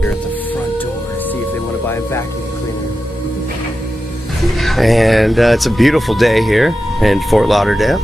Here at the front door to see if they want to buy a vacuum cleaner. And it's a beautiful day here in Fort Lauderdale.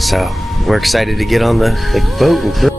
So we're excited to get on the boat and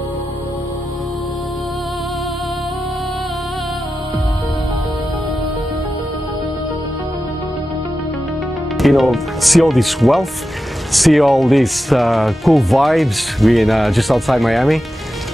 you know, see all this wealth, see all these cool vibes. We're just outside Miami.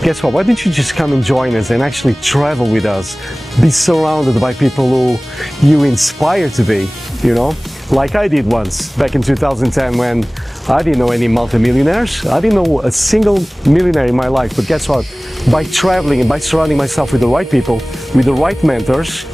Guess what? Why don't you just come and join us and actually travel with us? Be surrounded by people who you inspire to be, you know? Like I did once back in 2010 when I didn't know any multimillionaires. I didn't know a single millionaire in my life. But guess what? By traveling and by surrounding myself with the right people, with the right mentors,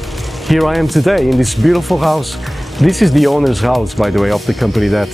here I am today in this beautiful house. This is the owner's house, by the way, of the company that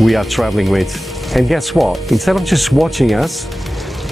we are traveling with. And guess what? Instead of just watching us,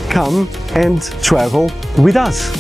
come and travel with us.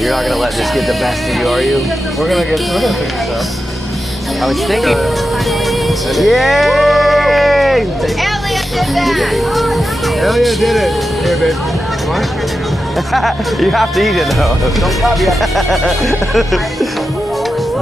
You're not gonna let this get the best of you, are you? We're gonna figure this out. I was thinking. Yay! Elliot did that! Elliot did it. Here, babe. Come on. You have to eat it though. Don't copy it.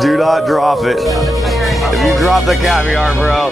Do not drop it. If you drop the caviar, bro.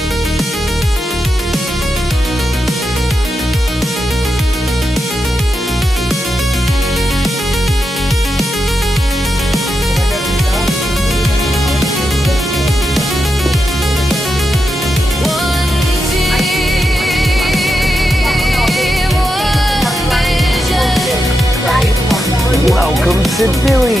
Welcome to Dewey.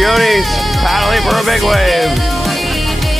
Yoni's paddling for a big wave.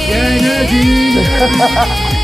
Yeah, I know, dude.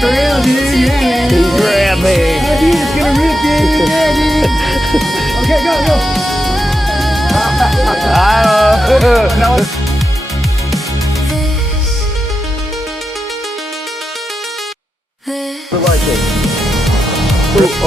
For real, dude. Yeah. He's grabbing. Yeah, dude, it's gonna rip, dude. Yeah, dude. Okay, go, go.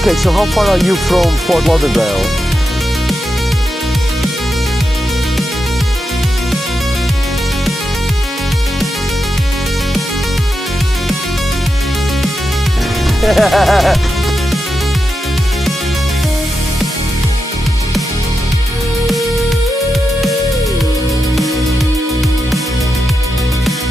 Okay, so how far are you from Fort Lauderdale?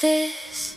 This.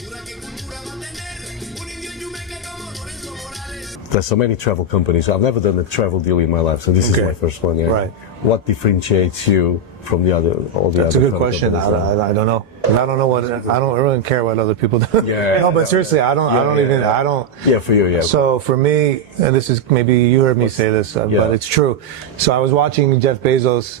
There's so many travel companies. I've never done a travel deal in my life, so this is my first one. Yeah. Right. What differentiates you from the other? All the That's other a good question. I don't know. I don't know what. I don't really care what other people do. Yeah. No, but seriously, I don't. Yeah, for you, yeah. So for me, and this is maybe you heard me say this, but it's true. So I was watching Jeff Bezos.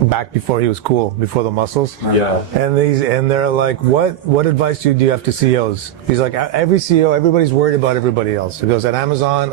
Back before he was cool, before the muscles. Yeah. And they're like, what advice do you have to CEOs? He's like, every CEO, everybody's worried about everybody else. He goes, at Amazon,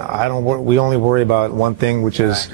we only worry about one thing, which is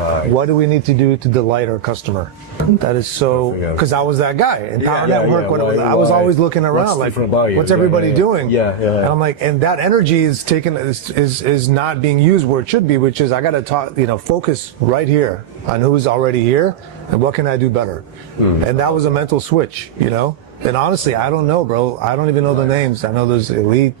what do we need to do to delight our customer? That is so, because I was that guy in Power Network. I was always looking around like, what's everybody doing? Yeah. And I'm like, and that energy is not being used where it should be, which is I got to focus right here on who's already here and what can I do do better? And that was a mental switch, you know? And honestly, I don't know, bro. I don't even know the names. I know there's elite,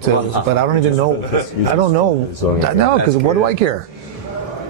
but I don't even know. I don't know. No, because what do I care?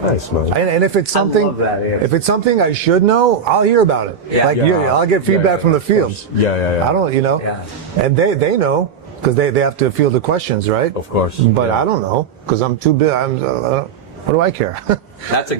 Nice, man. And if it's something, if it's something I should know, I'll hear about it. Yeah. Like I'll get feedback from the field. Yeah. I don't, you know, and they know because they have to field the questions, right? Of course. But I don't know because I'm too big. What do I care? That is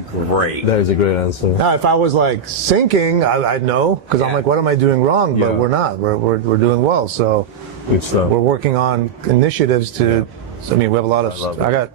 a great answer. Now, if I was like sinking, I'd know because I'm like, what am I doing wrong? But we're not. We're doing well. So we're working on initiatives to. I mean, we have a lot of. I got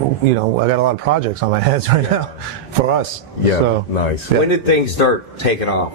a lot of projects on my hands right now for us. Yeah. So, nice. When did things start taking off?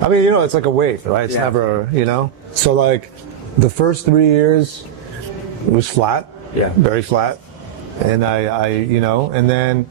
I mean, it's like a wave, right? It's never, So like the first 3 years it was flat. Yeah. Very flat. And and then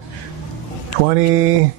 20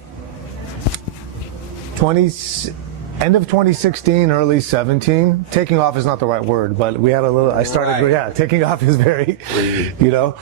end of 2016, early 17. Taking off is not the right word, but we had a little. I started. Taking off is very,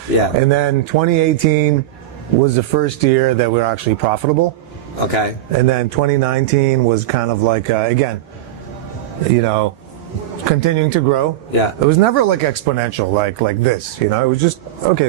Yeah. And then 2018 was the first year that we were actually profitable. Okay. And then 2019 was kind of like again, continuing to grow. Yeah. It was never like exponential, like this. It was just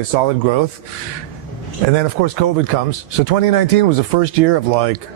solid growth. And then of course COVID comes. So 2019 was the first year of like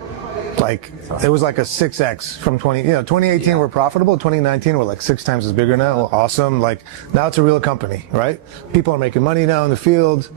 it was like a 6x from 2018 we're profitable. 2019 we're like 6 times as bigger now. Awesome. Like now it's a real company, right? People are making money now in the field.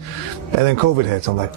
And then COVID hits. I'm like,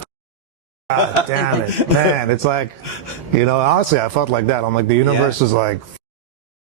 God damn it, man. It's like, honestly, I felt like that. I'm like, the universe was like,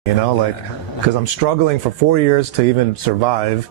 because I'm struggling for 4 years to even survive.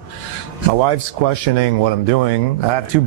My wife's questioning what I'm doing. I have two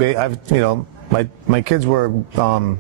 my kids were -1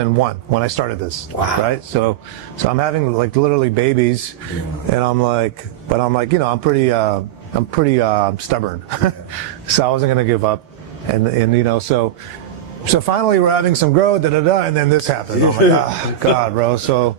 and 1 when I started this. Wow. Right? So I'm having like literally babies, and I'm like, I'm pretty stubborn. So I wasn't gonna give up, and so finally we're having some growth, and then this happened. I'm like, oh, God, bro. So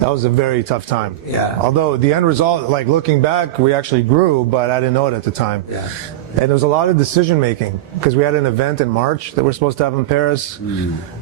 that was a very tough time. Yeah. Although the end result, like looking back, we actually grew, but I didn't know it at the time. Yeah. And there was a lot of decision making because we had an event in March that we're supposed to have in Paris.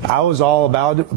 I was all about it.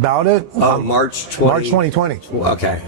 March 2020. Okay.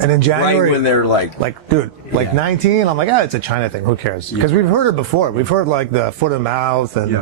And in January, right when they're like 19, I'm like, it's a China thing. Who cares? Because we've heard it before. We've heard like the foot and mouth and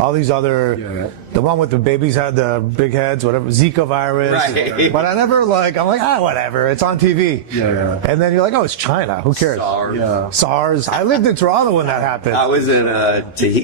all these other, the one with the babies had the big heads, whatever, Zika virus. Right. But I never I'm like, whatever. It's on TV. Yeah. And then you're like, it's China. Who cares? SARS. Yeah. SARS. I lived in Toronto when that happened. I was in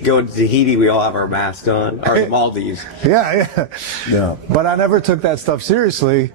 going to Tahiti. We all have our masks on. Or the Maldives. Yeah. Yeah. But I never took that stuff seriously.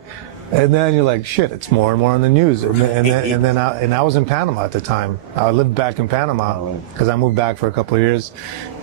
And then you're like, shit, it's more and more on the news. And then I was in Panama at the time. I lived back in Panama because I moved back for a couple of years.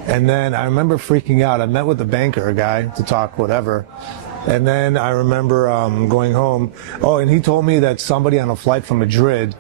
And then I remember freaking out. I met with the banker, a guy, to talk whatever. And then I remember going home. Oh, and he told me that somebody on a flight from Madrid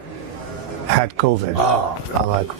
had COVID. Oh. I'm like,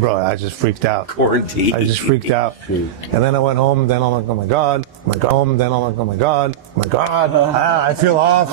bro, I just freaked out. Quarantine. I just freaked out. And then I went home, then I'm like, oh my God. I feel off.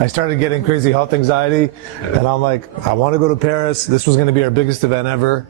I started getting crazy health anxiety. And I'm like, I want to go to Paris. This was going to be our biggest event ever.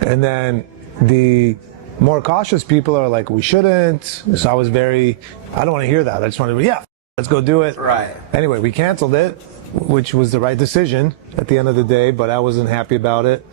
And then the more cautious people are like, we shouldn't. So I was I don't want to hear that. I just wanted to, let's go do it. Right. Anyway, we canceled it, which was the right decision at the end of the day, but I wasn't happy about it.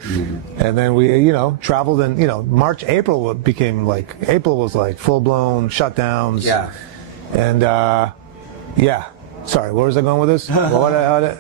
And then we, traveled and, April was like full-blown shutdowns. Yeah. And, sorry, where was I going with this? The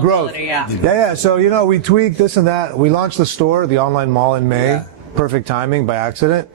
growth. Yeah. So, we tweaked this and that. We launched the store, the online mall in May. Yeah. Perfect timing by accident.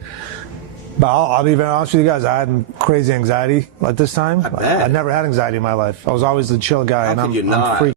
But I'll be very honest with you guys. I had crazy anxiety at this time. I never had anxiety in my life. I was always the chill guy, and I'm freaking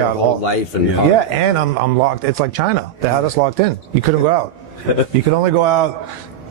out all life. And and I'm locked. It's like China. They had us locked in. You couldn't go out. You could only go out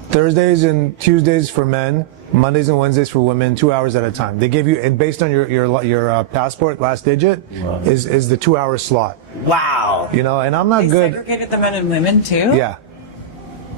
Thursdays and Tuesdays for men, Mondays and Wednesdays for women, 2 hours at a time. They give you, and based on your passport last digit, is the 2 hour slot. Wow. And I'm not good. They segregated the men and women too. Yeah.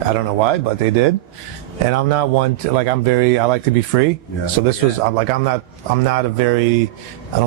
I don't know why, but they did. And I'm not one to, I like to be free. Yeah. So this was, I don't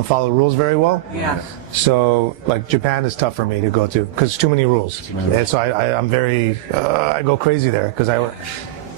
follow rules very well. Yeah. So Japan is tough for me to go to because too many rules. And so I'm very, I go crazy there because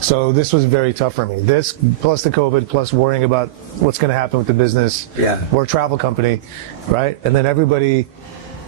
So this was very tough for me. This, plus the COVID, plus worrying about what's going to happen with the business. Yeah. We're a travel company, right? And then everybody,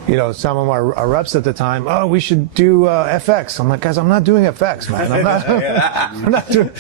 you know, some of our reps at the time, oh, we should do FX. I'm like, guys, I'm not doing FX, man. I'm not, I'm not doing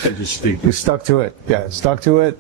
We stuck to it. Yeah, stuck to it.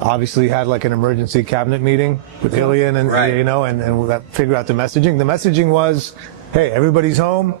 Obviously had like an emergency cabinet meeting with Ilian and, you know, and we figured out the messaging. The messaging was, hey, everybody's home.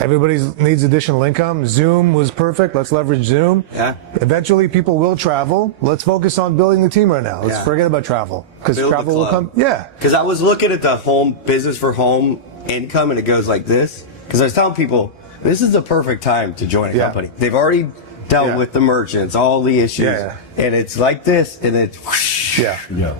Everybody needs additional income. Zoom was perfect. Let's leverage Zoom. Yeah. Eventually, people will travel. Let's focus on building the team right now. Let's forget about travel because travel will come. Yeah. Because I was looking at the home business for home income, and it goes like this. Because I was telling people, this is the perfect time to join a company. They've already dealt with the merchants, all the issues, and it's like this, and it's whoosh,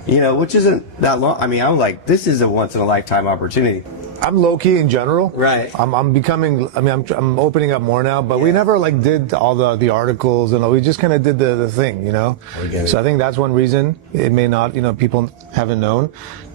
you know, which isn't that long. I mean, I'm like, this is a once in a lifetime opportunity. I'm low key in general. Right. I'm becoming. I mean, I'm opening up more now, but we never like did all the articles and all. We just kind of did the thing, you know. So I think that's one reason it may not, you know, people haven't known.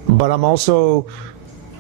But I'm also,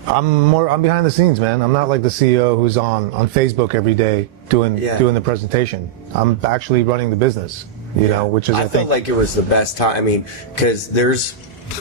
I'm behind the scenes, man. I'm not like the CEO who's on Facebook every day doing the presentation. I'm actually running the business, you know, which is I felt like it was the best time. I mean, because there's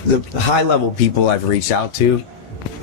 the high level people I've reached out to.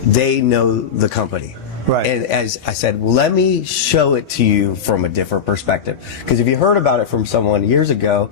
They know the company. Right. And as I said, let me show it to you from a different perspective. Because if you heard about it from someone years ago,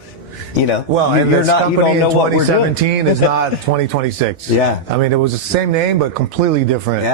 you know, well, and you're this not, you company don't know in 2017 is not 2026. Yeah. I mean, it was the same name, but completely different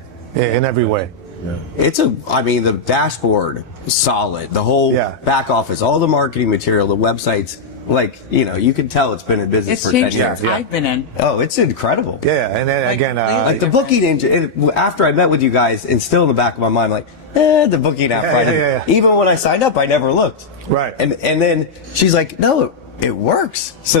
in every way. Yeah. It's I mean, the dashboard, solid. The whole back office, all the marketing material, the websites. Like, you know, you can tell it's been in business for 10 years. I've been in. Oh, it's incredible. Yeah, and then again, like the booking engine. After I met with you guys, and still in the back of my mind, like, the booking app. Even when I signed up, I never looked. Right. And then she's like, no, it works. So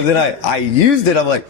then I used it. I'm like,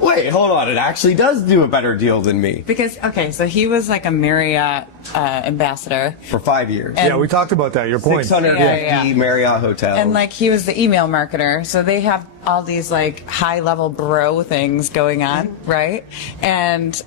wait, hold on. It actually does do a better deal than me. Because, okay, so he was like a Marriott ambassador. For 5 years. Yeah, we talked about that, your point. 650 Marriott hotels. And like he was the email marketer. So they have all these like high level bro things going on, right? And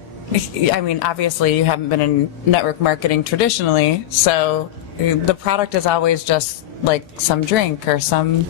I mean, obviously you haven't been in network marketing traditionally. So the product is always just like some drink or some,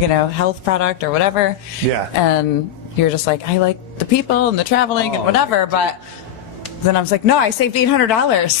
you know, health product or whatever. Yeah. And you're just like, I like the people and the traveling and whatever, but then I was like, no, I saved $800.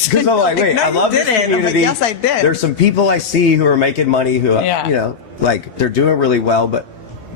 Because I'm like, wait, no, I love this community. I'm like, yes, I did. There's some people I see who are making money who, you know, like they're doing really well, but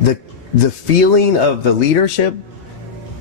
the feeling of the leadership,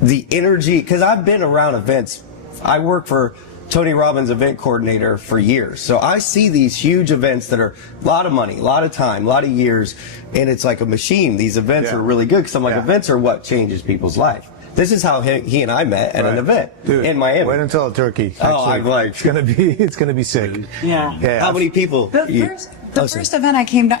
the energy, because I've been around events. I work for Tony Robbins' event coordinator for years. So I see these huge events that are a lot of money, a lot of time, a lot of years, and it's like a machine. These events are really good because I'm like, events are what changes people's life. This is how he and I met at an event in Miami. Wait until Turkey. Oh, I'm like, it's gonna be sick. Yeah. How many people? The first event I came down,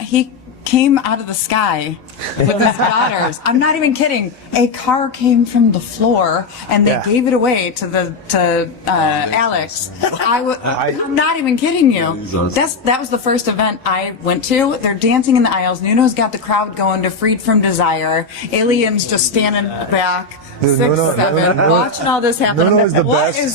he came out of the sky with his daughters. I'm not even kidding. A car came from the floor and they gave it away to Alex. I'm not even kidding you. That was the first event I went to. They're dancing in the aisles. Nuno's got the crowd going to Freed from Desire. Alien's just standing back. 6, 7, watching all this happen. Nuno is the what best. Is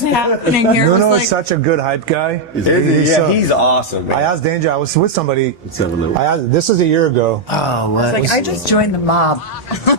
happening here? Nuno is such a good hype guy. He's awesome. Man. I asked Danger. I was with somebody. This is a year ago. Oh, what? Like, I just joined the mob.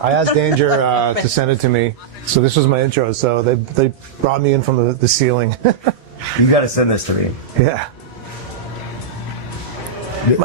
I asked Danger to send it to me. So this was my intro. So they brought me in from the ceiling. You got to send this to me. Yeah.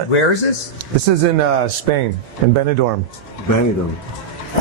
Where is this? This is in Spain, in Benidorm. Benidorm.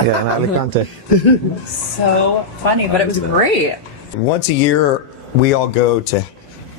Yeah, in Alicante. So funny, but it was great. Once a year, we all go to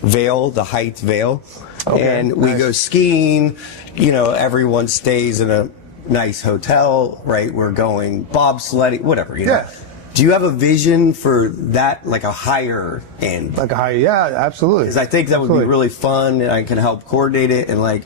Vail, the Heights Vail, and we go skiing. You know, everyone stays in a nice hotel, right? We're going bobsledding, whatever, you know. Do you have a vision for that, like a higher end? Like a higher, yeah, absolutely. Because I think that would be really fun, and I can help coordinate it, and like,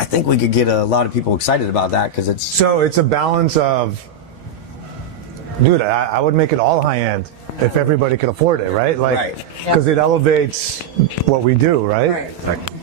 I think we could get a lot of people excited about that because it's... So it's a balance of, dude, I would make it all high end if everybody could afford it, right? Like, because it elevates what we do, right?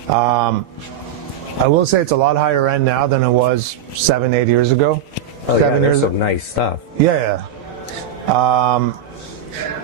I will say it's a lot higher end now than it was 7, 8 years ago. Oh, 7 years ago. Some nice stuff. Yeah.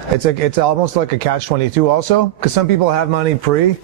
It's almost like a catch-22 also, because some people have money pre,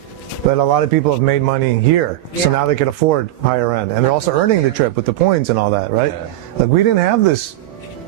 But a lot of people have made money here, so now they can afford higher end, and they're also earning the trip with the points and all that, right? Like we didn't have this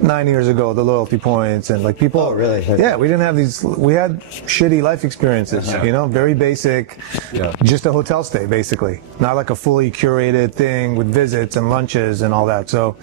9 years ago, the loyalty points, and like people. Oh, really? Yeah, we didn't have these. We had shitty life experiences, you know, very basic, just a hotel stay basically, not like a fully curated thing with visits and lunches and all that. So,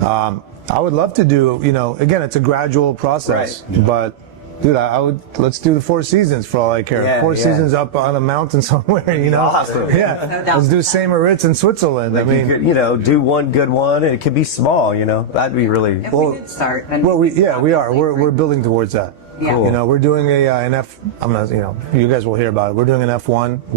I would love to do, you know, again, it's a gradual process, but. Dude, I would, let's do the 4 seasons for all I care. Yeah, 4 seasons up on a mountain somewhere, you know? Awesome. Yeah. Let's do St. Moritz in Switzerland. Like I mean, you know, do one good one, and it could be small, you know? That'd be really... If we did start, then well, we are. We're building towards that. Yeah. You know, we're doing an F, I'm not, you know, you guys will hear about it. We're doing an F1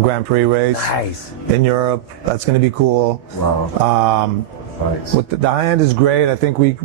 Grand Prix race in Europe. That's going to be cool. Wow. Nice. With the high end is great. I think we,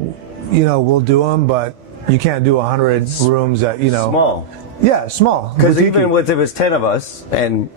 you know, we'll do them, but you can't do 100 rooms that, you know. Small. Yeah, small. Because even with, it was 10 of us, and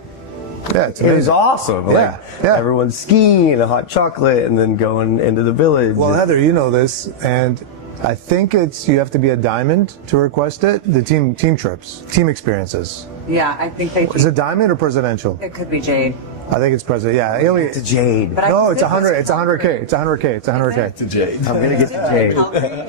it's it was awesome. Yeah, like, everyone's skiing and a hot chocolate and then going into the village. Well, Heather, you know this, and I think you have to be a diamond to request it. The team trips, team experiences. Yeah, I think they. Is it diamond or presidential? It could be jade. I think it's president. Yeah, It's a jade. No, it's 100. It's 100K. It's 100K. It's 100K. It's a jade. I'm gonna get the jade.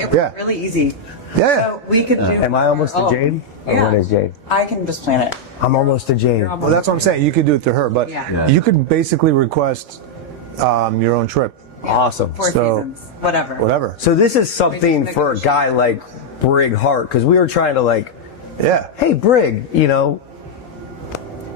It was really easy. Yeah. So we could do. Am I almost a jade? Or Yeah. what is jade? I can just plan it. I'm almost a jade. Well, that's what I'm saying. You could do it to her, but you could basically request your own trip. Awesome. 4 seasons. Whatever. So this is something for a guy like Brig Hart, because we were trying to like, hey Brig, you know.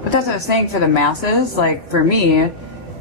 But that's what I was saying for the masses. Like for me,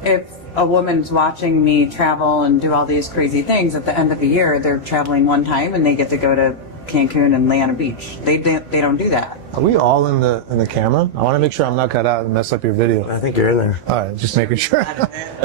if a woman's watching me travel and do all these crazy things at the end of the year, they're traveling one time and they get to go to Cancun and lay on a beach. They don't do that. Are we all in the camera? I want to make sure I'm not cut out and mess up your video. I think you're in there. All right, just making sure.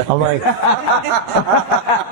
I'm like,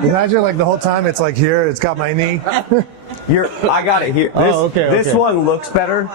imagine like the whole time it's like here, it's got my knee. I got it here. This one looks better.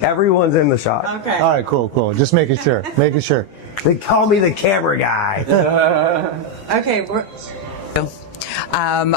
Everyone's in the shot. Okay. All right, cool. Just making sure. They call me the camera guy. Okay.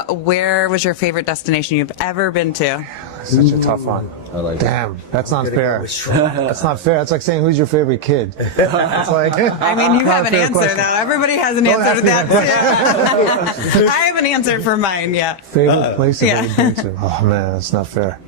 Where was your favorite destination you've ever been to? Such a tough one. Damn, that's not fair. That's not fair. That's like saying who's your favorite kid. It's like, I mean, you have an answer though. Everybody has an answer to that too. I have an answer for mine. Yeah. Favorite place I've ever been to? Oh man, that's not fair.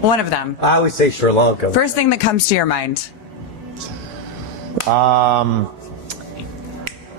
One of them. I always say Sri Lanka. First thing that comes to your mind.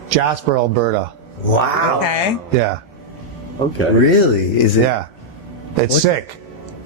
Jasper, Alberta. Wow. Okay. Yeah. Okay. Really? Is it? Yeah. It's sick.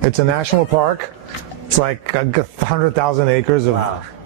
It's a national park. It's like 100,000 acres of,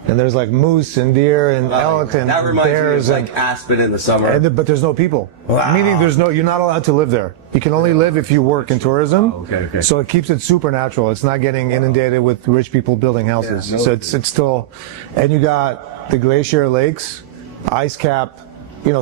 and there's like moose and deer and elk and that reminds bears me of like Aspen in the summer. but there's no people. Wow. Meaning you're not allowed to live there. You can only live if you work in tourism. Oh, okay. So it keeps it supernatural. It's not getting inundated with rich people building houses. So it's still, and you got the glacier lakes, ice cap,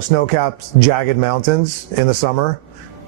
snow capped, jagged mountains in the summer,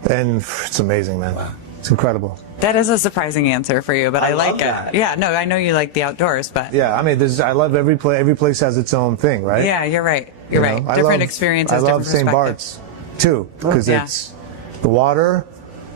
and it's amazing, man. Wow. It's incredible. That is a surprising answer for you, but I like that. it. Yeah, no, I know you like the outdoors, but yeah, I mean, I love every place. Every place has its own thing, right? Yeah, you're right. You're right. Different experiences. I love different St. Bart's too, because it's the water.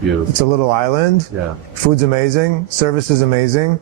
Beautiful. It's a little island. Yeah. Food's amazing. Service is amazing.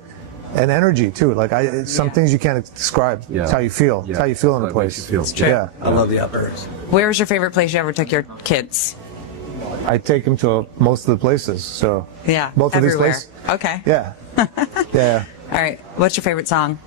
And energy too. Like some things you can't describe. Yeah. It's how you feel. Yeah. It's how you feel in a It place. makes you feel. Yeah. I love the outdoors. Where was your favorite place you ever took your kids? I take them to most of the places. So Yeah, both everywhere. of these places. Okay. Yeah. Yeah. All right. What's your favorite song?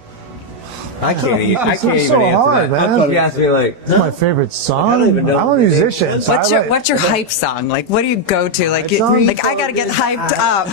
I can't even so answer hard, that. man. You asked me like, It's my favorite song. don't even know I'm a what it is. musician. So What's your hype song? Like, what do you go to? Like, song? like I gotta get hyped up.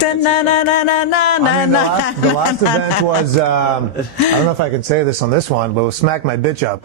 I mean, the last event was, I don't know if I can say this on this one, but it was Smack My Bitch Up.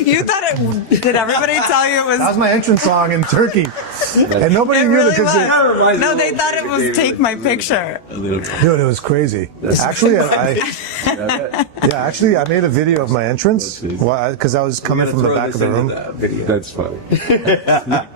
You thought it? Did everybody tell you it was? That was my entrance song in Turkey. And nobody It knew really it because was. No, they thought it was "Take My Picture." dude, it was crazy. Actually, I made a video of my entrance because I was coming from the back of the room. That's funny.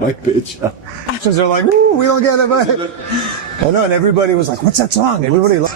My bitch. So they're like, "Woo, we don't get it." But I know, and everybody was like, "What's that song?" Everybody loved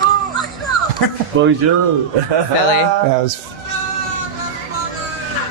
Bonjour. Billy. Yeah, it was,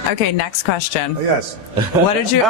Okay, next question. yes. What did you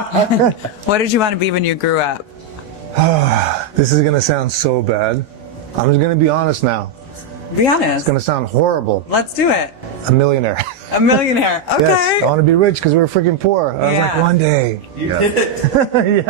want to be when you grew up? This is gonna sound so bad. I'm just going to be honest now. Be honest. It's going to sound horrible. Let's do it. A millionaire. A millionaire. Okay. Yes, I want to be rich because we were freaking poor. I was like, one day. Yeah.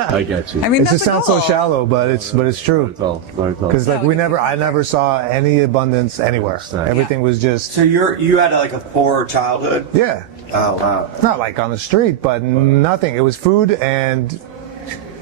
I get you. I mean, It just sounds so shallow, but it's true. Because like I never saw any abundance anywhere. Everything was just. So you had like a poor childhood? Yeah. Oh wow. Not like on the street, but nothing. It was food and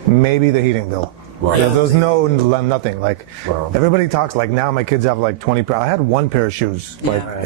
maybe the heating bill. Wow. There was nothing. Like everybody talks like now my kids have like 20 I had one pair of shoes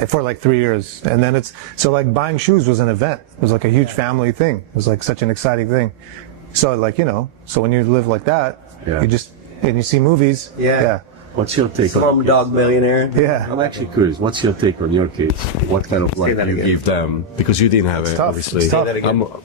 for like 3 years, and then it's so like buying shoes was an event. It was like a huge family thing. It was like such an exciting thing. So like, you know, so when you live like that, you just and you see movies. Yeah. What's your take on Slumdog Millionaire? Yeah. I'm actually curious. What's your take on your kids? What kind of life do you give them? Because you didn't have it, obviously. It's tough.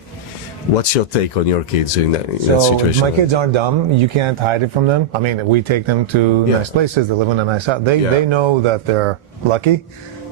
What's your take on your kids in that So situation? my kids aren't dumb. You can't hide it from them. I mean, we take them to nice places. They live in a nice house. They know that they're lucky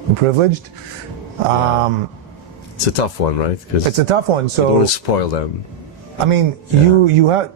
and privileged. It's a tough one, right? It's a tough one. So you don't want to spoil them. I mean, you have.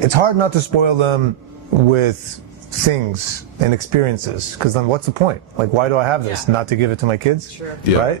It's hard not to spoil them with things and experiences, because then what's the point? Like, why do I have this? Not to give it to my kids, right?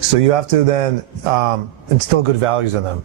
So you have to then instill good values in them.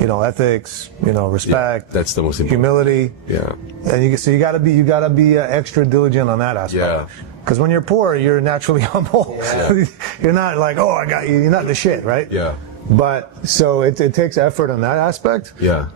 You know, ethics. You know, respect. That's the most important. Humility. Yeah. And you got to be extra diligent on that aspect. Yeah. Because when you're poor, you're naturally humble. Yeah. You're not like, oh, I got you. You're not the shit, right? Yeah. But so it takes effort on that aspect. Yeah.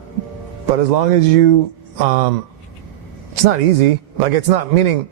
But as long as you, it's not easy. Like it's not meaning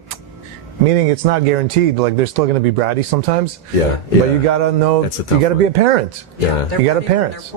it's not guaranteed. Like they're still going to be bratty sometimes. Yeah. But you got to know. You got to be a parent. Yeah. You got to parent.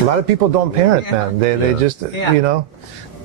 A lot of people don't parent, man. They just you know,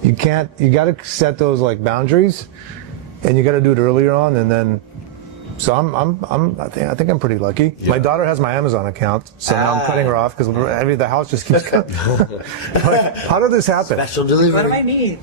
you can't. You got to set those like boundaries, and you got to do it earlier on, and then. So I think I'm pretty lucky. Yeah. My daughter has my Amazon account, so now I'm cutting her off because the house just keeps coming. How did this happen? Special delivery. What do I need?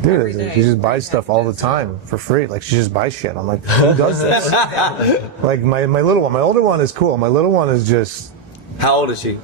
Dude, she just buys stuff all the time for free. Like she just buys shit. I'm like, who does this? Like my little one. My older one is cool. My little one is just. How old is she?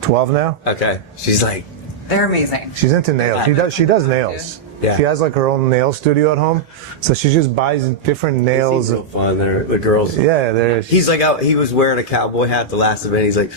12 now. Okay. She's like. They're amazing. She's into nails. She does nails. Yeah. She has like her own nail studio at home, so she just buys different nails. They seem so fun. They're the girls. Yeah, they're. He's like out. He was wearing a cowboy hat the last event. He's like,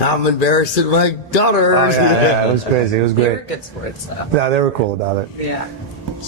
I'm embarrassing my daughters. Oh, yeah, it was crazy. It was great. They were good sports, though. Yeah, they were cool about it. Yeah.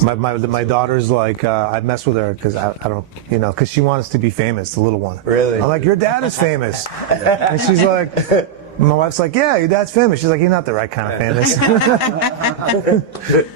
My daughter's like, I mess with her because I don't, you know, because she wants to be famous, the little one. Really? I'm like, your dad is famous, and she's like. My wife's like, yeah, your dad's famous. She's like, you're not the right kind of famous.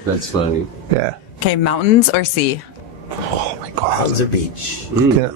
That's funny. Yeah. Okay, mountains or sea? Oh my God. Mountains or beach?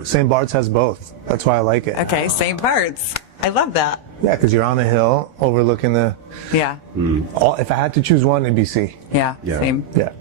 St. Bart's has both. That's why I like it. Okay, St. Bart's. I love that. Yeah, because you're on a hill overlooking the. Yeah. If I had to choose one, it'd be sea. Yeah. Same. Yeah.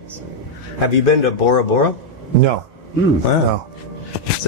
Have you been to Bora Bora? No. Wow.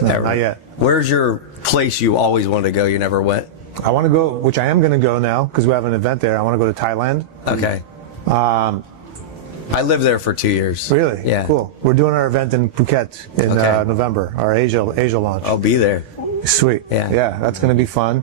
No, not yet. Where's your place you always wanted to go? You never went. I want to go, which I am going to go now because we have an event there. I want to go to Thailand. Okay. I lived there for 2 years. Really? Yeah. Cool. We're doing our event in Phuket in November, our Asia launch. I'll be there. Sweet. Yeah. Yeah, that's going to be fun.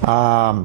Where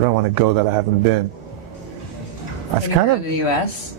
do I want to go that I haven't been? I've kind of in the U.S.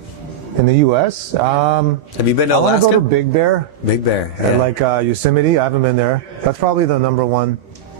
In the U.S. Have you been to I want Alaska? to go to Big Bear. Big Bear. Yeah. Like Yosemite. I haven't been there. That's probably the number one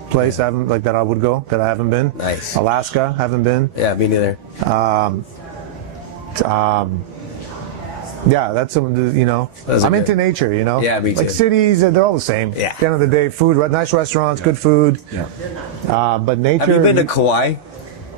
place I haven't that I would go that I haven't been. Nice. Alaska, haven't been. Yeah, me neither. Yeah, that's you know. I'm into nature, you know. Yeah, me too. Like cities, they're all the same. Yeah. At the end of the day, food, nice restaurants, good food. Yeah. But nature. Have you been to Kauai?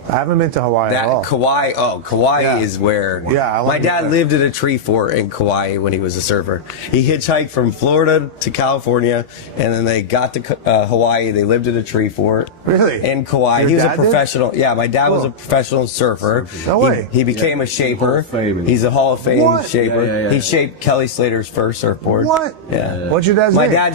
I haven't been to Hawaii at all. Kauai is where my dad lived at a tree fort in Kauai when he was a surfer. He hitchhiked from Florida to California, and then they got to Hawaii. They lived at a tree fort. Really? In Kauai. Your he was a dad did? professional. Yeah, my dad was a professional surfer. No way. He became a shaper. Hall of Fame. He's a Hall of Fame What? shaper. Yeah. He shaped Kelly Slater's first surfboard. What? Yeah. What's your dad's My name? dad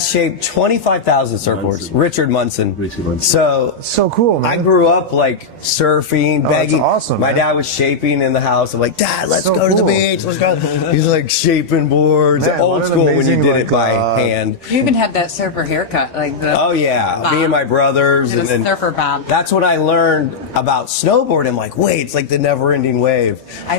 shaped 25,000 surfboards. Richard Munson. Richard Munson. So cool, man. I grew up like surfing, begging. Awesome, My man. dad was shaping in the house. I'm like, Dad, let's So go to the cool. beach. Let's go. He's like shaping boards. Man, Old what an school when you amazing, did it by hand. You even had that surfer haircut, like the. Oh yeah, bob. me and my brothers. Did a then surfer bob. That's when I learned about snowboarding. I'm like, wait, it's like the never-ending wave. I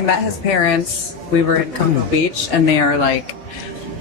met his parents. We were in Cocoa Beach, and they are like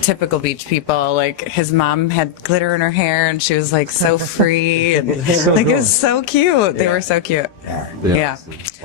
typical beach people. Like his mom had glitter in her hair, and she was like so free, and like it was so cute. They were so cute. Yeah.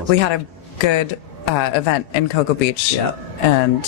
We had a good event in Cocoa Beach, and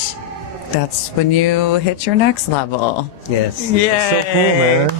that's when you hit your next level. Yes. Yeah. So cool, man.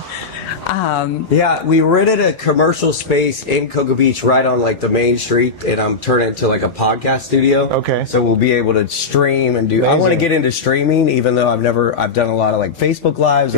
Yeah, we rented a commercial space in Cocoa Beach right on like the main street, and I'm turning it into like a podcast studio. Okay. So we'll be able to stream and do. Amazing. I want to get into streaming, even though I've done a lot of like Facebook lives.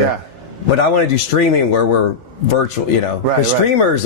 But I want to do streaming where we're virtual, you know. Right, streamers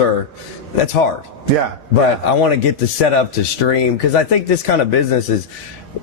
that's hard. Yeah. But I want to get the setup to stream, because I think this kind of business is,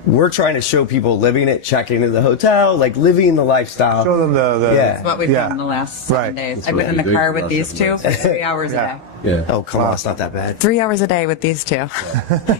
we're trying to show people living it, checking into the hotel, like living the lifestyle. Show them the That's what we've done the last 7 days. I've been in the car with these two for 3 hours a day. Oh, come on, it's not that bad. 3 hours a day with these two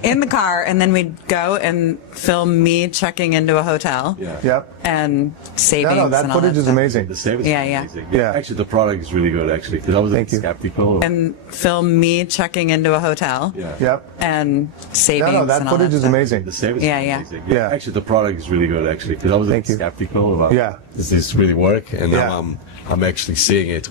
in the car, and then we'd go and film me checking into a hotel. Yep. And savings. No, that and all footage that is stuff. amazing. The savings Yeah, is yeah. amazing. Yeah. Actually, the product is really good, actually, because I was a bit skeptical. And film me checking into a hotel. Yep. And savings. No, that and all footage that is stuff. amazing. The savings Yeah, is yeah. amazing. Yeah. Actually, the product is really good, actually, because I was a bit skeptical about does this really work, and now I'm actually seeing it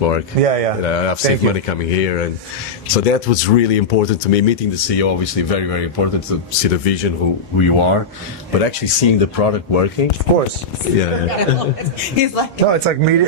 work. Yeah. You know, I've saved money coming here, and so that was really important to me. Meeting the CEO, obviously, very, very important to see the vision, who you are, but actually seeing the product working. Of course. Yeah. He's like, No, it's like meeting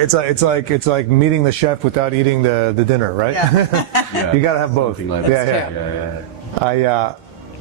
the chef without eating the dinner, right? You gotta have both. Something like that.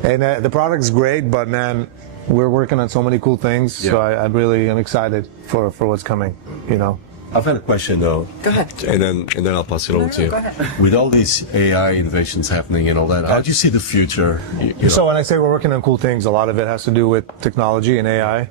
Yeah. The product's great, but man, we're working on so many cool things. So I really am excited for what's coming. You know. I've had a question though. Go ahead. And then I'll pass it on to you. Go ahead. With all these AI innovations happening and all that, how do you see the future? You know? So when I say we're working on cool things, a lot of it has to do with technology and AI.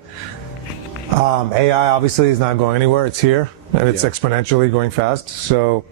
AI obviously is not going anywhere. It's here, and it's exponentially going fast. So,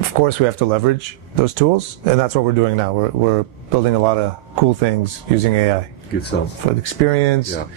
of course, we have to leverage those tools, and that's what we're doing now. We're building a lot of cool things using AI. Good stuff. For the experience. Yeah.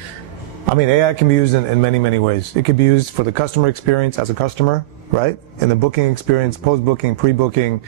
I mean, AI can be used in many, many ways. It could be used for the customer experience as a customer, right? In the booking experience, post-booking, pre-booking.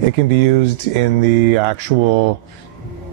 It can be used in the actual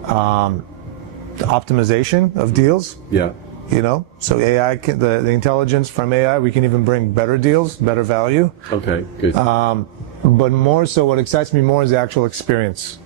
optimization of deals. Yeah. You know, so AI, the intelligence from AI, we can even bring better deals, better value. Okay, good. But more so, what excites me more is the actual experience,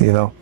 you know.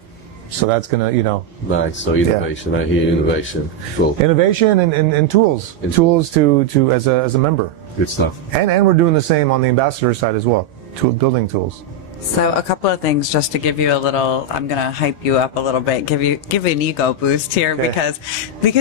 So that's gonna, you know. Nice. So innovation. I hear innovation. Cool. Innovation and tools. Tools to as a member. Good stuff. And we're doing the same on the ambassador side as well. Building tools. So a couple of things just to give you a little, I'm going to hype you up a little bit, give you an ego boost here because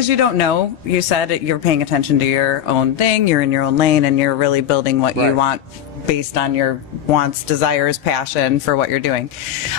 you don't know, you said you're paying attention to your own thing, you're in your own lane, and you're really building what you want based on your wants, desires, passion for what you're doing.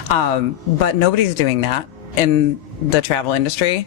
But nobody's doing that in the travel industry.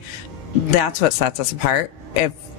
That's what sets us apart.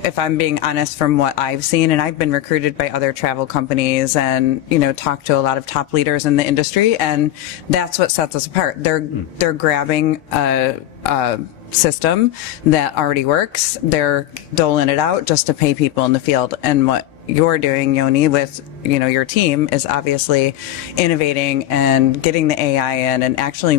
If I'm being honest from what I've seen, and I've been recruited by other travel companies and, you know, talked to a lot of top leaders in the industry, and that's what sets us apart. They're grabbing a system that already works. They're doling it out just to pay people in the field. And what you're doing, Yoni, with, you know, your team is obviously innovating and getting the AI in and actually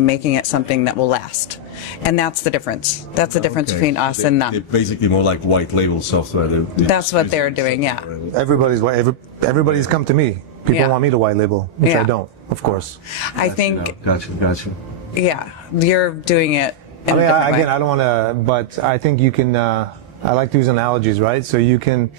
making it something that will last. And that's the difference. That's the difference between us and them. They're basically more like white label software. That's what they're doing, yeah. Everybody's come to me. People want me to white label, which I don't, of course. I think. Gotcha. Yeah, you're doing it. I mean, again, I don't want to, but I think you can. I like to use analogies, right? So you can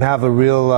have a real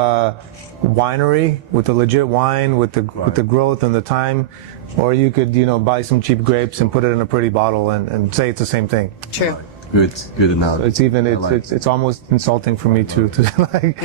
winery with a legit wine, with the growth and the time, or you could, you know, buy some cheap grapes and put it in a pretty bottle and say it's the same thing. True. Good analogy. So it's almost insulting for me to like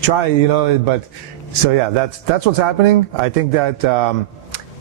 try, you know. But so yeah, that's what's happening. I think that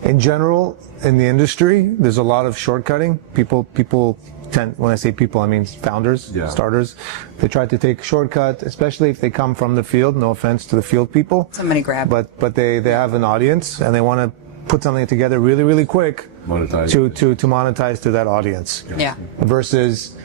in general in the industry, there's a lot of shortcutting. People tend, when I say people, I mean founders, starters. They try to take a shortcut, especially if they come from the field. No offense to the field people. Somebody grab. But they have an audience and they want to put something together really, really quick to monetize to that audience. Yeah. Versus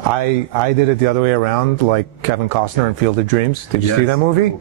I did it the other way around, like Kevin Costner in Field of Dreams. Did you see that movie?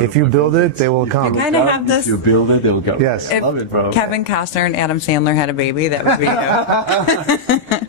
If you build it, they will come. You kind of have this. If you build it, they will come. Yes. If I love it, bro. Kevin Costner and Adam Sandler had a baby, that would be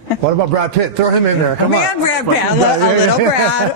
you. What about Brad Pitt? Throw him in there. Come on. Man, Brad Pitt.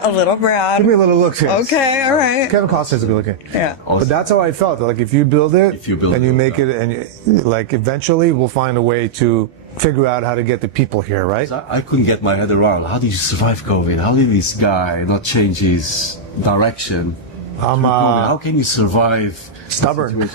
A little Brad. Give me a little look here. Okay, all right. Kevin Costner's a good looking. Yeah. But that's how I felt. Like if you build it, and you make it, and like eventually we'll find a way to figure out how to get the people here, right? I couldn't get my head around. How did you survive COVID? How did this guy not change his direction? How can you survive? Stubborn.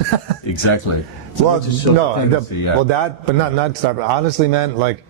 Exactly. Well, but not stubborn. Honestly, man, like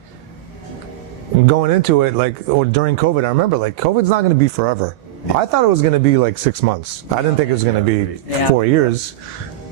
going into it, like, or during COVID, I remember, like, COVID's not going to be forever. I thought it was going to be like 6 months. I didn't think it was going to be 4 years.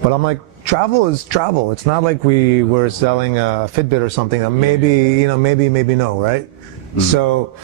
But I'm like, travel is travel. It's not like we were selling a Fitbit or something. Maybe no, right? Mm-hmm. So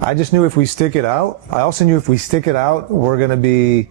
I just knew if we stick it out, I also knew if we stick it out, we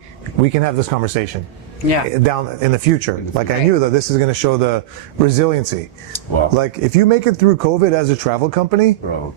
can have this conversation. Down in the future. Like I knew that this is going to show the resiliency. Wow. Like if you make it through COVID as a travel company, bro.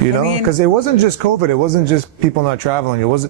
You know, because it wasn't just COVID. It wasn't just people not traveling. It was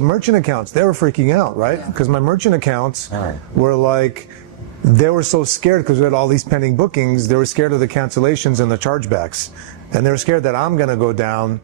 merchant accounts. They were freaking out, right? Because my merchant accounts were like, they were so scared because we had all these pending bookings. They were scared of the cancellations and the chargebacks, and they were scared that I'm going to go down.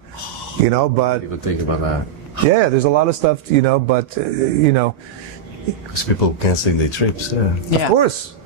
You know, but even think about that. Yeah, there's a lot of stuff. You know, but you know. Because people canceling their trips. Of course,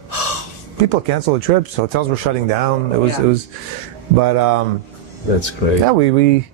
people cancel the trips. Hotels were shutting down. It was, but that's great. Yeah, we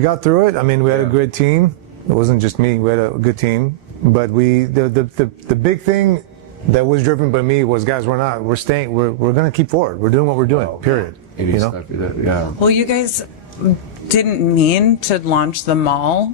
got through it. I mean, we had a good team. It wasn't just me. We had a good team. But the big thing that was driven by me was, guys, we're going to keep forward. We're doing what we're doing. Period. You know. Yeah. Well, you guys didn't mean to launch the mall.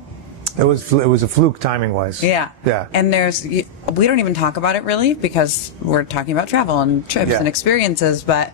It was a fluke timing wise. Yeah. Yeah. And we don't even talk about it really because we're talking about travel and trips and experiences, but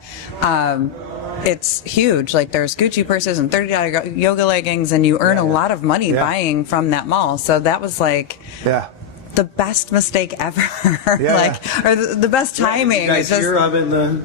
it's huge. Like there's Gucci purses and $30 yoga leggings, and you earn a lot of money buying from that mall. So that was like the best mistake ever. Or the best timing. Did you guys hear I'm in the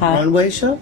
runway show?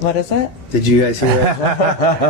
What is it? Did you guys hear it?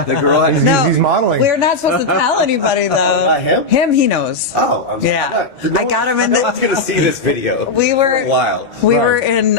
The girl he's modeling. We're not supposed to tell anybody though. Him? Him, he knows. Oh, I'm sorry. I got him in No one's gonna see this video. We were for a while. We were in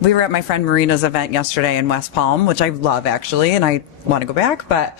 we were at my friend Marina's event yesterday in West Palm, which I love actually, and I want to go back, but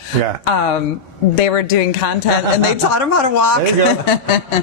they were doing content and they taught him how to walk. There you go.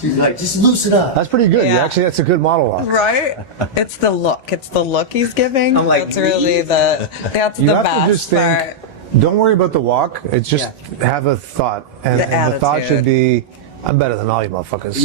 She's like, just loosen up. That's pretty good. Yeah. Actually, that's a good model walk. Right? It's the look. It's the look he's giving. I'm like, that's really the You have best to just think, part. don't worry about the walk. It's just have a thought. And the thought should be, I'm better than all you motherfuckers.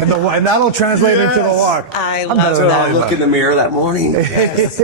and that'll translate into the walk. I I'm love better than all I you look in the mirror that morning. Yes.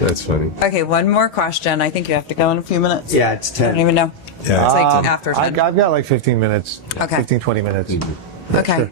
That's funny. Okay, one more question. I think you have to go in a few minutes. Yeah, it's 10. I don't even know. Yeah. It's like after 10. I've got like 15 minutes. Okay. 15, 20 minutes. Okay. Sure.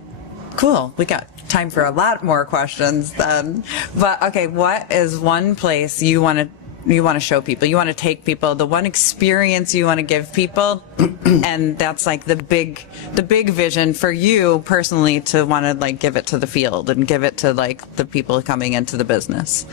Cool. We got time for a lot more questions then. But okay, what is one place you want to show people? You want to take people, the one experience you want to give people, and that's like the big vision for you personally to want to like give it to the field and give it to like the people coming into the business.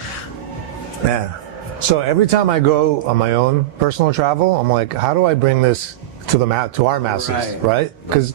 Yeah. So every time I go on my own personal travel, I'm like, how do I bring this to our masses, right? Because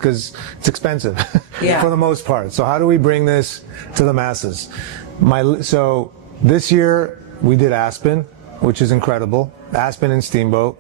it's expensive for the most part. So how do we bring this to the masses? So this year we did Aspen, which is incredible. Aspen and Steamboat.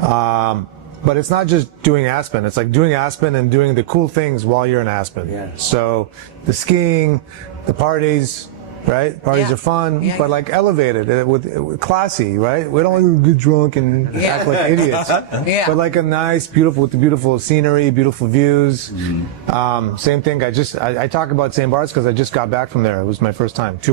But it's not just doing Aspen. It's like doing Aspen and doing the cool things while you're in Aspen. Yeah. So the skiing, the parties. Right? Parties are fun, but like elevated, with classy, right? We don't want to get drunk and act like idiots. But like a nice, with the beautiful scenery, beautiful views. Mm-hmm. Same thing. I talk about St. Bart's because I just got back from there. It was my first time 2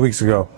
weeks ago.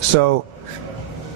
So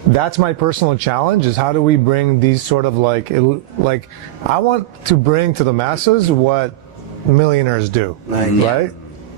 that's my personal challenge: is how do we bring these sort of like I want to bring to the masses what millionaires do, right?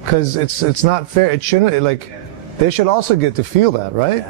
Because it's not fair. It shouldn't, they should also get to feel that, right?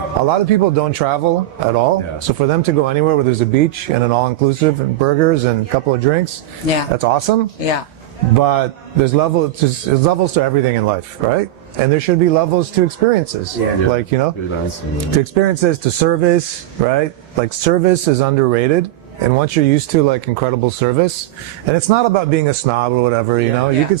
A lot of people don't travel at all. So for them to go anywhere where there's a beach and an all-inclusive and burgers and a couple of drinks, that's awesome. Yeah. But there's levels to everything in life, right? And there should be levels to experiences. Like, to experiences, to service, right? Like service is underrated. And once you're used to like incredible service, and it's not about being a snob or whatever, you know, you could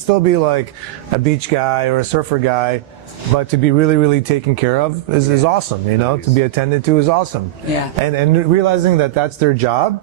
still be like a beach guy or a surfer guy, but to be really, really taken care of is awesome, you know, to be attended to is awesome. Yeah. And realizing that that's their job,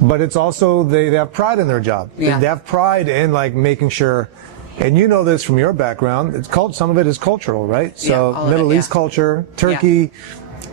but it's also, they have pride in their job. Yeah. They have pride in like making sure, and you know this from your background, it's called, some of it is cultural, right? So Middle East culture, Turkey,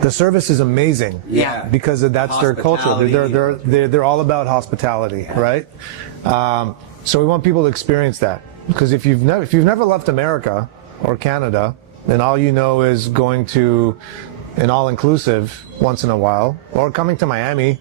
the service is amazing. Yeah. Because that's their culture. They're all about hospitality, right? So we want people to experience that. Because if you've never left America or Canada, and all you know is going to an all-inclusive once in a while, or coming to Miami,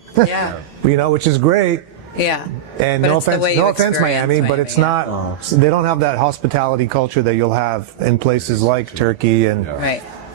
you know, which is great. Yeah. And no offense, Miami, but it's not, they don't have that hospitality culture that you'll have in places like Turkey and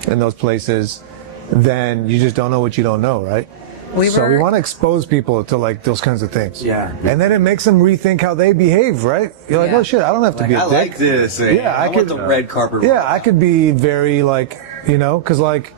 in those places. Then you just don't know what you don't know, right? So we want to expose people to like those kinds of things. Yeah. And then it makes them rethink how they behave, right? You're like, oh shit, I don't have to be a dick. I like this. Yeah, I want the red carpet. Yeah, I could be very like, you know, because like,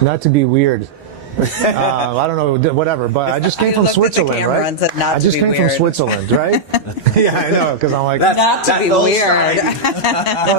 not to be weird. I don't know, whatever, but I just came from Switzerland, right? I just came from Switzerland, right? Yeah, I know, because I'm like, not to be weird.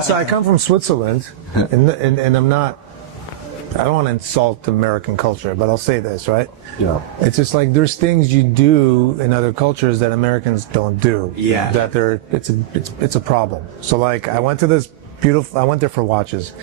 So I come from Switzerland, and I'm not, I don't want to insult American culture, but I'll say this, right? Yeah. It's just like there's things you do in other cultures that Americans don't do. Yeah. That it's a problem. So like I went there for watches.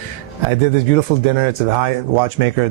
I did this beautiful dinner. It's a high watchmaker,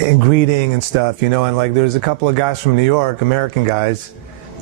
and greeting and stuff, you know, and like there's a couple of guys from New York, American guys,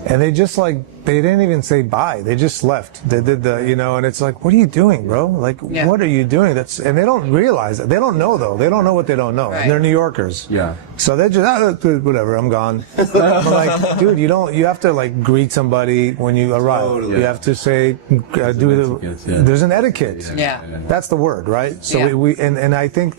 and they just like, they didn't even say bye. They just left. They did the, you know, and it's like, what are you doing, bro? Like, what are you doing? And they don't realize it. They don't know, though. They don't know what they don't know. And they're New Yorkers. Yeah. So they're just, whatever, I'm gone. But like, dude, you have to like greet somebody when you arrive. Totally. You have to say, there's an etiquette. Yeah. That's the word, right? So and I think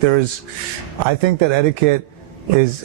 that etiquette is,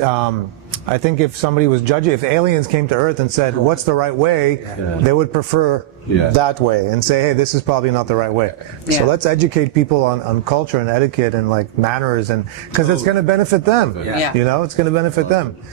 I think if somebody was judging, if aliens came to Earth and said, what's the right way, they would prefer that way and say, hey, this is probably not the right way. So let's educate people on culture and etiquette and like manners, and because it's going to benefit them. You know, it's going to benefit them.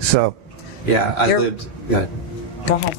So. Yeah, I lived. Go ahead.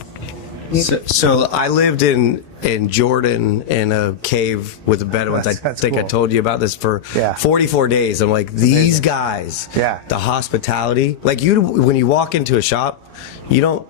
So I lived in Jordan in a cave with the Bedouins. I think cool. I told you about this for 44 days. I'm like, these guys, the hospitality, like when you walk into a shop, you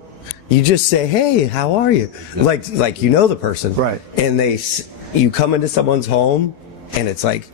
just say, hey, how are you? Like you know the person. Right. And you come into someone's home and it's like,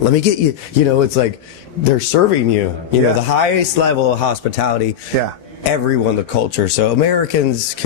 let me get you, you know, it's like they're serving you, you know, the highest level of hospitality. Yeah. Everyone, the culture. So Americans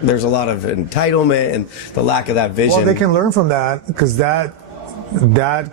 there's a lot of entitlement and the lack of that vision. Well, they can learn from that because that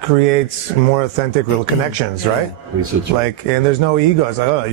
creates more authentic real connections, right? Like, and there's no ego. It's like, oh,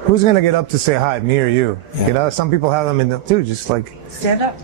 who's going to get up to say hi, me or you? You know, some people have them in the, dude, just like stand up.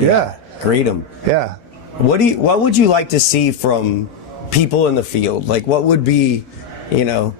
Yeah. Greet them. Yeah. What would you like to see from people in the field? Like, what would be, you know,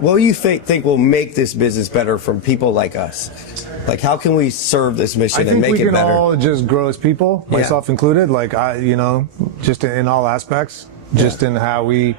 what do you think will make this business better from people like us? Like, how can we serve this mission and make it better? I think we can all just grow as people, myself included. Like, you know, just in all aspects, just in how we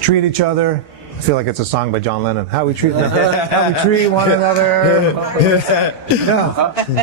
treat each other. I feel like it's a song by John Lennon. How we treat one another.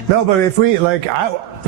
No, but if we like,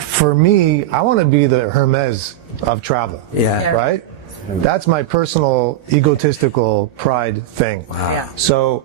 for me, I want to be the Hermes of travel. Yeah. Right. That's my personal egotistical pride thing. Wow. Yeah. So.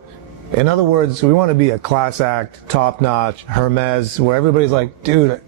In other words, we want to be a class act, top-notch, Hermes, where everybody's like, dude,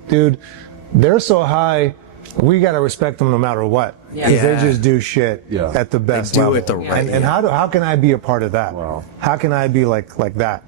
they're so high, we got to respect them no matter what. Because they just do shit at the best level. They do it the right way. And how can I be a part of that? Wow. How can I be like that?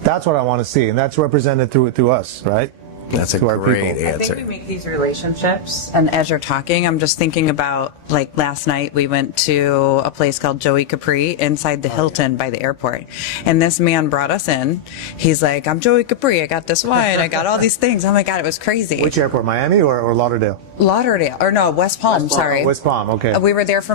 That's what I want to see, and that's represented through us, right? That's a great answer. I think we make these relationships, and as you're talking, I'm just thinking about, like, last night we went to a place called Joey Capri inside the Hilton by the airport, and this man brought us in. He's like, I'm Joey Capri, I got this wine, I got all these things. Oh my God, it was crazy. Which airport, Miami or Lauderdale? Lauderdale, or no, West Palm, sorry. West Palm, okay. We were there for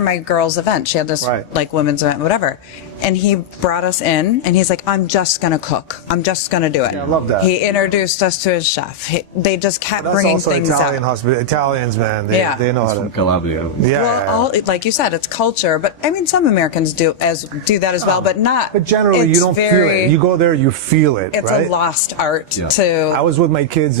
my girl's event. She had this, like, women's event, whatever. and he brought us in, and he's like, I'm just going to cook. I'm just going to do it. Yeah, I love that. He introduced us to his chef. They just kept That's bringing also things Italian out. Italians, man, they know how to. Calabria. Well, like you said, it's culture, but I mean, some Americans do that as well, but not. But generally, you don't feel it. You go there, you feel it. It's right? a lost art Yeah. to. I was with my kids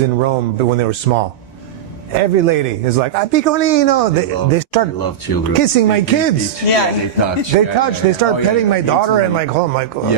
in Rome when they were small. Every lady is like, "Ah, piccolino." They start love children. kissing my kids. They touch. They start petting my daughter and like, oh my god.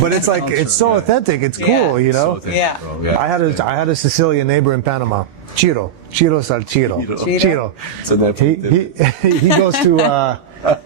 But it's like it's so authentic. It's cool, you know. Yeah. I had a Sicilian neighbor in Panama. Ciro Salciro. Ciro.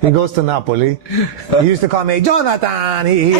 He goes to Napoli. He used to call me Jonathan. He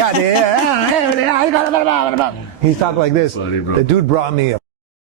talked like this. The dude brought me a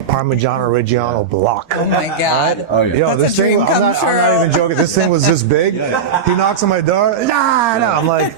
Parmigiano Reggiano block. Oh my God. Oh, yeah. Yo, That's this a dream thing, come I'm not even joking. This thing was this big. He knocks on my door. Nah. I'm like,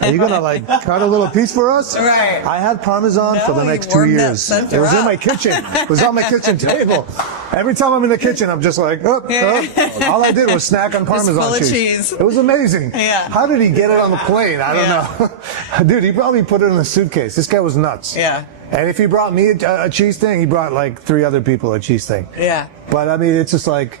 are you gonna like cut a little piece for us? Right. I had Parmesan for the No, next you 2 warmed that years. center It was in up. my kitchen. It was on my kitchen table. Every time I'm in the kitchen, I'm just like, all I did was snack on Parmesan full of cheese. It was amazing. Yeah. How did he get it on the plane? I don't know. Dude, he probably put it in a suitcase. This guy was nuts. Yeah. And if he brought me a cheese thing, he brought like 3 other people a cheese thing. Yeah. But I mean, it's just like,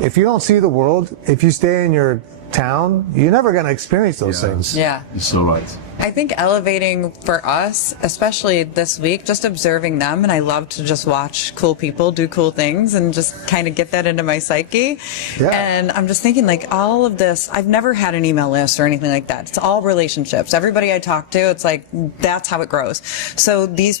if you don't see the world, if you stay in your town, you're never going to experience those things. Yeah. You're so right. I think elevating for us, especially this week, just observing them, and I love to just watch cool people do cool things and just kind of get that into my psyche. Yeah. And I'm just thinking, like, all of this, I've never had an email list or anything like that. It's all relationships. Everybody I talk to, it's like, that's how it grows. So these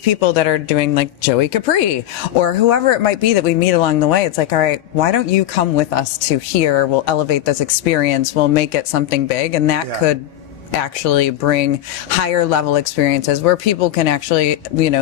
people that are doing like Joey Capri or whoever it might be that we meet along the way, it's like, all right, why don't you come with us to here? We'll elevate this experience. We'll make it something big. And that could actually bring higher level experiences where people can actually,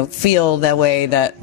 feel the way that,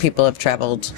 people have traveled.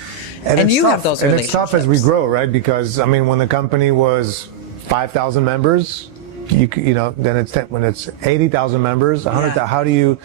And you have those relationships. And it's tough as we grow, right? Because, I mean, when the company was 5,000 members, then it's when it's 80,000 members, 100,000, how do you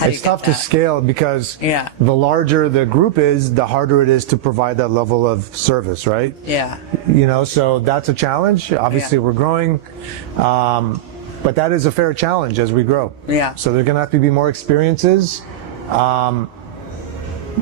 it's tough to scale because the larger the group is, the harder it is to provide that level of service, right? Yeah. So that's a challenge. Obviously, we're growing. But that is a fair challenge as we grow. Yeah. So there are going to have to be more experiences.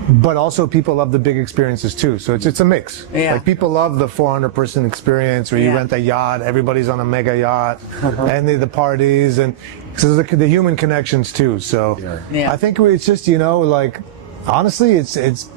But also people love the big experiences too. So it's a mix. Yeah. Like people love the 400-person experience where you rent a yacht, everybody's on a mega yacht, and the parties, and so the human connections too. So I think it's just, like, honestly, it's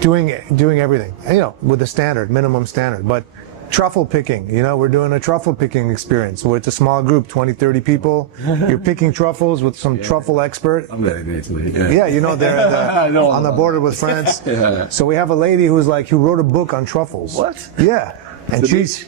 doing everything, with the standard, minimum standard. But truffle picking, we're doing a truffle picking experience where it's a small group, 20, 30 people. You're picking truffles with some truffle expert. I'm there in Italy. They're on the border with France. So we have a lady who wrote a book on truffles. What? Yeah. And it's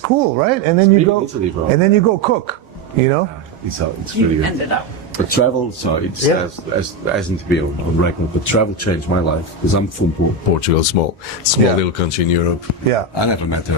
cool, right? And then you go cook, It's really good. Ended up. But travel, so it hasn't been on record, but travel changed my life because I'm from Portugal, small little country in Europe. Yeah. I never met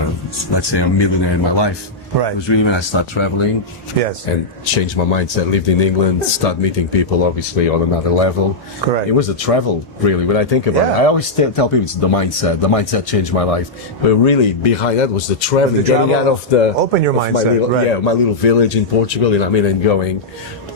let's say, a millionaire in my life. Right. It was really when I started traveling. Yes. And changed my mindset. Lived in England, started meeting people, obviously, on another level. Correct. It was the travel, really. When I think about it, I always tell people it's the mindset. The mindset changed my life. But really, behind that was the traveling, getting out of the... Open your mindset, my little village in Portugal, and going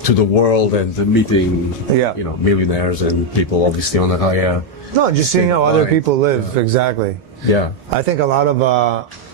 to the world and meeting, millionaires and people obviously on a higher... No, just seeing how other people live, exactly. Yeah. I think a lot of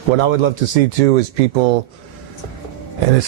what I would love to see too is people, and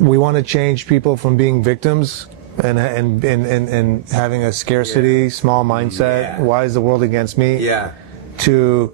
we want to change people from being victims and having a scarcity, small mindset. Why is the world against me? Yeah. To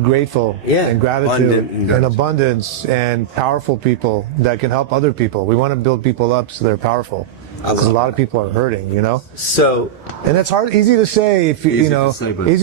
grateful and gratitude and abundance and powerful people that can help other people. We want to build people up so they're powerful. Because a lot of people are hurting, So, and it's easy to say easy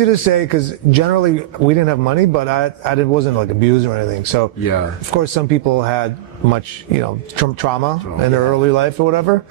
to say because generally we didn't have money, but I wasn't like abused or anything. So, of course, some people had much, trauma in their early life or whatever.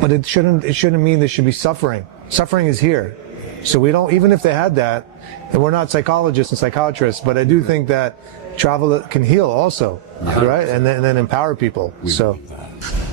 But it shouldn't mean there should be suffering. Suffering is here. So we don't, even if they had that, and we're not psychologists and psychiatrists, but I do think that travel can heal also, right? And then empower people. So.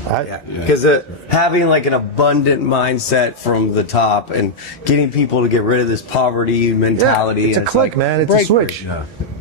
Because having like an abundant mindset from the top and getting people to get rid of this poverty mentality. It's a click, man. It's a switch.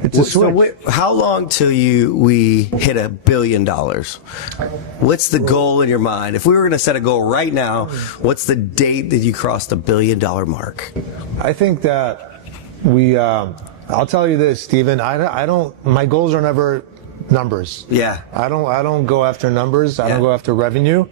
It's a switch. So how long till we hit $1 billion? What's the goal in your mind? If we were going to set a goal right now, what's the date that you crossed the $1 billion mark? I think that I'll tell you this, Stephen. I don't. My goals are never numbers. Yeah. I don't go after numbers. I don't go after revenue.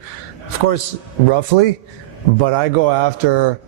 Of course, roughly, but I go after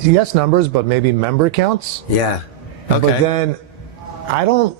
yes, numbers, but maybe member counts. Yeah. Okay. But then I don't,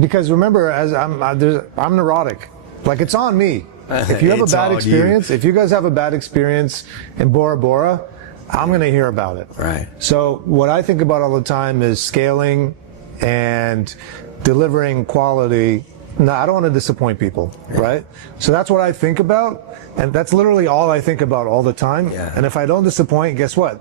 because remember, as I'm neurotic. Like, it's on me. If you have a bad experience, if you guys have a bad experience in Bora Bora, I'm going to hear about it. Right. So what I think about all the time is scaling and delivering quality. No, I don't want to disappoint people, right? So that's what I think about, and that's literally all I think about all the time. Yeah. And if I don't disappoint, guess what?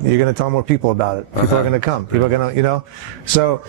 You're going to tell more people about it. People are going to come. People are going to, So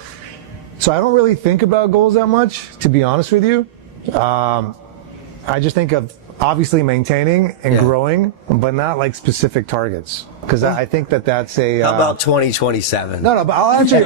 I don't really think about goals that much, to be honest with you. I just think of obviously maintaining and growing, but not like specific targets. Because I think that's a. How about 2027? No, but I'll answer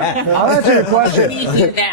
your question.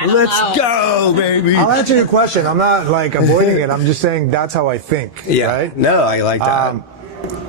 Let's go, baby. I'll answer your question. I'm not like avoiding it. I'm just saying that's how I think. Yeah. Right? No, I like that.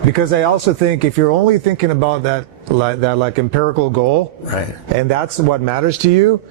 Because I also think if you're only thinking about that empirical goal, right, and that's what matters to you,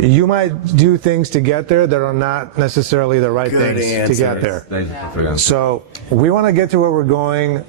you might do things to get there that are not necessarily the right things to get there. So we want to get to where we're going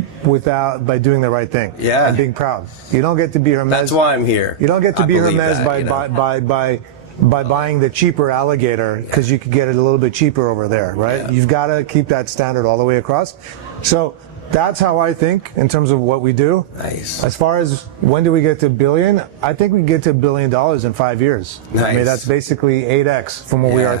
by doing the right thing. Yeah. And being proud. You don't get to be Hermes. That's why I'm here. You don't get to be Hermes by buying the cheaper alligator because you could get it a little bit cheaper over there, right? Yeah. You've got to keep that standard all the way across. So that's how I think in terms of what we do. Nice. As far as when do we get to $1 billion, I think we get to $1 billion in 5 years. Nice. I mean, that's basically 8x from where we are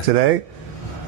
today.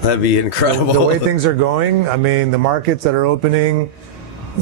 That'd be incredible. The way things are going, I mean, the markets that are opening,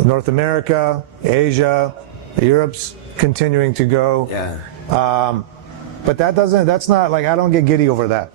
North America, Asia, Europe's continuing to go. Yeah. But that's not like, I don't get giddy over that.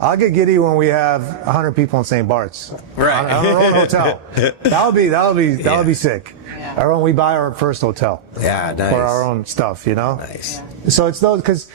I'll get giddy when we have 100 people in St. Bart's. Right. On our own hotel. That'll be sick. Yeah. When we buy our first hotel. Yeah, nice. For our own stuff, Nice. So it's those, because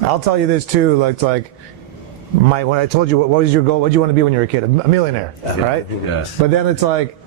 I'll tell you this too, when I told you what was your goal, what did you want to be when you were a kid? A millionaire, right? Yeah. But then it's like,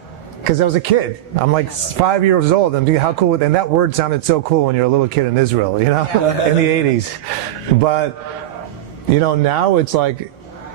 because I was a kid. I'm like 5 years old, and how cool! And that word sounded so cool when you're a little kid in Israel, in the '80s. But now it's like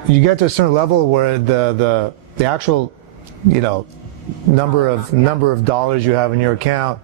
you get to a certain level where the actual number of dollars you have in your account.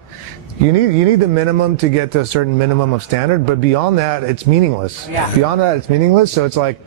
You need the minimum to get to a certain minimum of standard, but beyond that, it's meaningless. Yeah. Beyond that, it's meaningless. So it's like,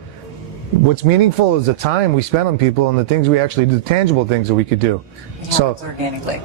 what's meaningful is the time we spend on people and the things we actually do, the tangible things that we could do. So organically.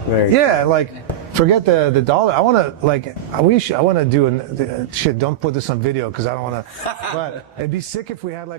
Forget the dollar. I want to do shit. Don't put this on video because I don't want to. But it'd be sick if we had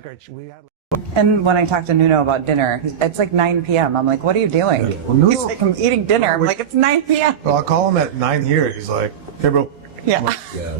And when I talked to Nuno about dinner, it's like 9 p.m. I'm like, what are you doing? He's like, I'm eating dinner. I'm like, it's 9 p.m. Well, I'll call him at 9 here. He's like, hey, bro. Yeah.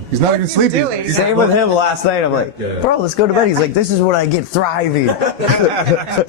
He's not even sleeping. Same with him last night. I'm like, bro, let's go to bed. He's like, this is what I get thriving. I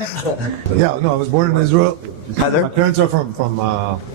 was born in Israel. Heather? My parents are from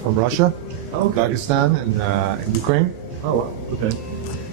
Russia, Dagestan, and Ukraine. Oh, wow. Okay.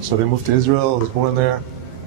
So they moved to Israel. I was born there.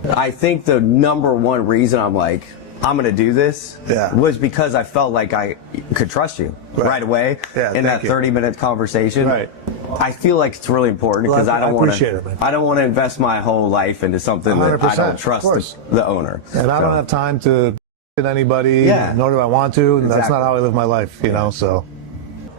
I think the number one reason I'm like, I'm going to do this was because I felt like I could trust you right away in that 30-minute conversation. Right. I feel like it's really important because I don't want to invest my whole life into something that I don't trust the owner. And I don't have time to anybody, nor do I want to. And that's not how I live my life, So.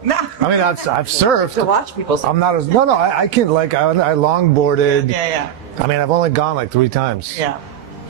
I mean, I've surfed. To watch people. I'm not as I can I longboarded. Yeah. I mean, I've only gone 3 times. Yeah.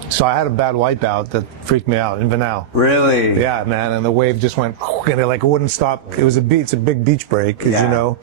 So I had a bad wipeout that freaked me out in Vanau. Really? Yeah, man. And the wave just went, and it wouldn't stop. It was it's a big beach break, as you know.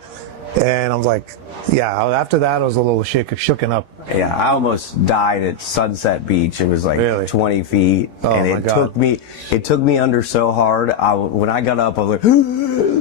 And I was like, after that I was a little shooken up. Yeah, I almost died at Sunset Beach. It was 20 feet. Oh, and it took me under so hard. When I got up, I was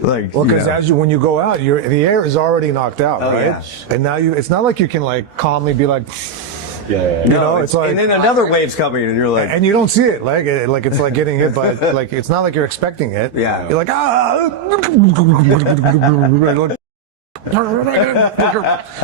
like, well, because when you go out, the air is already knocked out, right? Yeah. And now it's not like you can calmly be like, it's like, and then another wave's coming, and you're like, and you don't see it, it's like getting hit by, it's not like you're expecting it. Yeah, you're like, And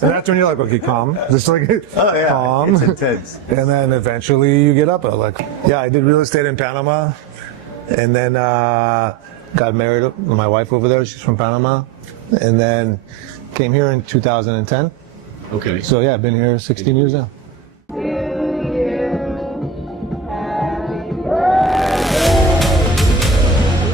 that's when you're like, okay, calm. Just like, calm. It's intense. And then eventually you get up. Like, yeah, I did real estate in Panama, and then got married to my wife over there. She's from Panama, and then came here in 2010. Okay. So yeah, I've been here 16 years now.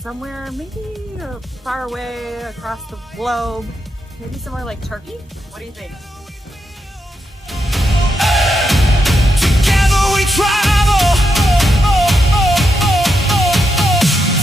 Somewhere maybe far away across the globe, maybe somewhere like Turkey. What do you think? Together we travel.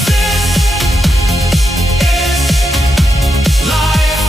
This is life.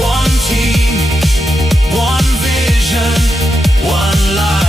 One team, one vision, one life.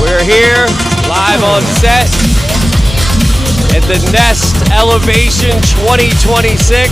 We're here live on set at the Nest Elevation 2026.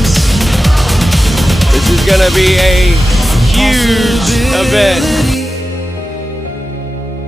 This is going to be a huge event.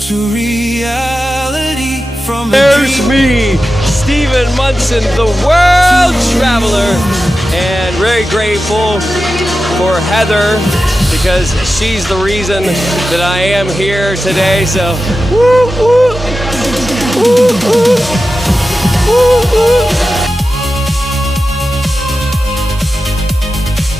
To reality from There's me, Stephen Munson, the world traveler, and very grateful for Heather, because she's the reason that I am here today. So, woo, woo, woo, woo, woo, woo.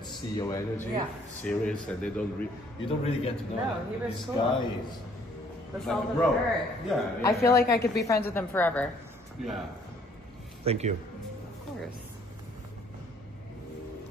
CEO energy, serious, and you don't really get to know. No, he was this cool. guy is like a bro. Yeah, I feel like I could be friends with him forever. Yeah. Thank you. Of course.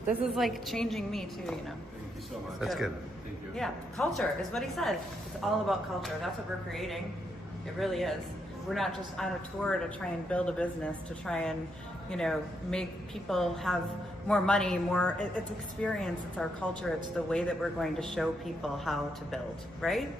This is like changing me too, you know. Thank you so much. That's good. Thank you. Yeah, culture is what he said. It's all about culture. That's what we're creating. It really is. We're not just on a tour to try and build a business, to try and, you know, make people have more money, more, it's experience, it's our culture, it's the way that we're going to show people how to build, right?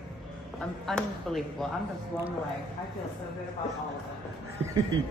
unbelievable. I'm just blown away. I feel so good about all of it.